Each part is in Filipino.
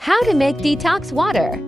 How to make detox water.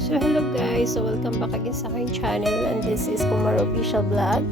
So hello guys, so welcome back again sa aking channel, and this is Kumar Official Vlog.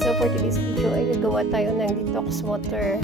So for today's video ay gagawa tayo ng detox water.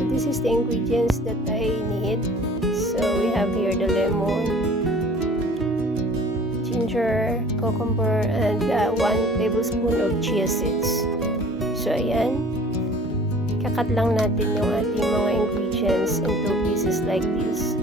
So this is the ingredients that I need. So we have here the lemon, ginger, cucumber, and 1 tablespoon of chia seeds. So ayan, kakat lang natin yung ating mga ingredients into pieces like this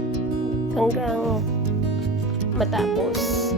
hanggang matapos.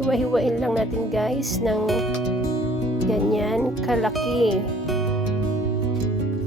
Hiwa-hiwain lang natin guys ng ganyan kalaki.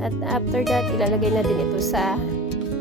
At after that, ilalagay natin ito sa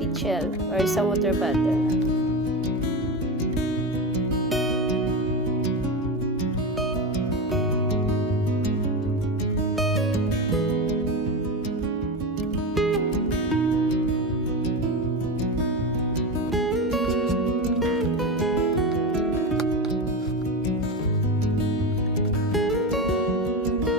pitchel or sa water bottle.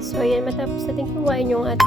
So, ayan, matapos natin hiwain yung ating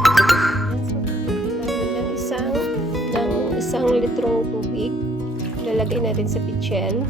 isang litrong tubig. Ilalagay natin sa pitchel.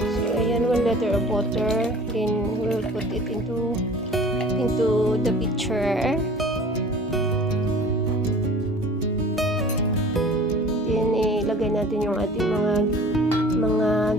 So, ayan, 1 liter of water. Then, we'll put it into the pitcher. Then, ilagay natin yung ating mga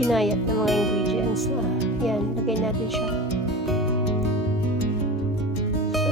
ginayat na mga ingredients. Ayan, lagay natin siya.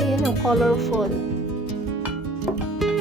Ayan ang colorful.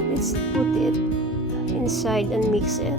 Let's put it inside and mix it.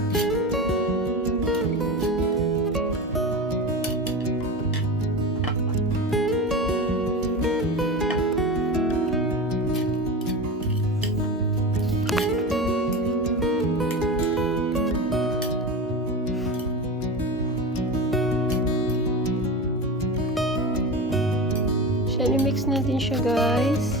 I-mix natin siya guys.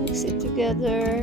Mix it together.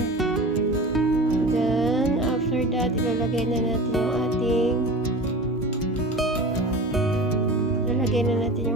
Then, after that, ilalagay na natin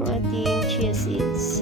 yung ating chia seeds.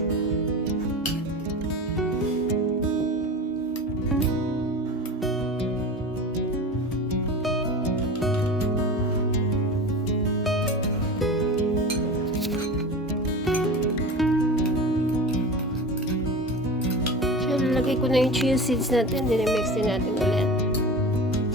Ilalagay ko na yung chia seeds natin, then i-mix din natin ulit.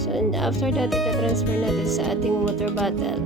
So, and after that, ita-transfer natin sa ating water bottle.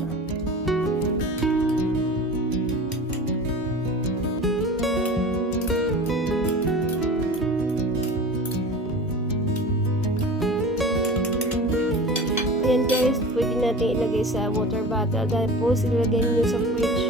Ayan guys, pwede natin ilagay sa water bottle. Tapos, ilagay nyo sa fridge.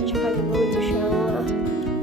At saka gagawin nyo siyang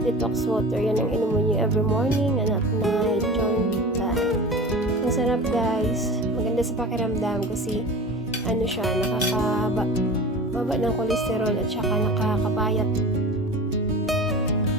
detox water. Yan ang inumin nyo every morning and at night during time. Ang sarap guys. Maganda sa pakiramdam kasi ano siya, nakakababa ng cholesterol at saka nakakapayat.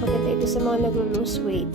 Maganda ito sa mga naglo-lose weight.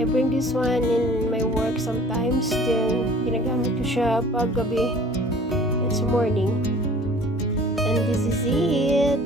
I bring this one in my work sometimes. Then, ginagamit ko siya pag gabi. It's morning. And this is it.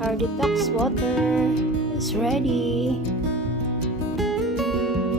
Our detox water is ready.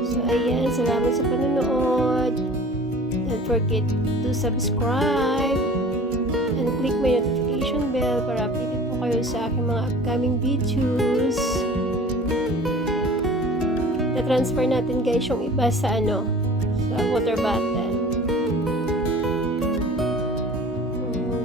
So, ayan. Salamat sa panonood. Don't forget to subscribe and click my notification bell para updated po kayo sa aking mga upcoming videos. Na-transfer natin guys yung iba sa sa water bottle.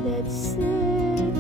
That's it.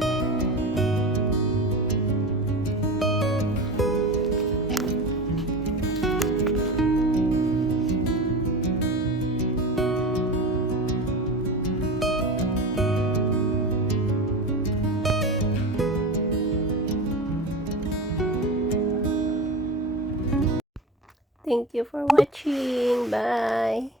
Thank you for watching. Bye.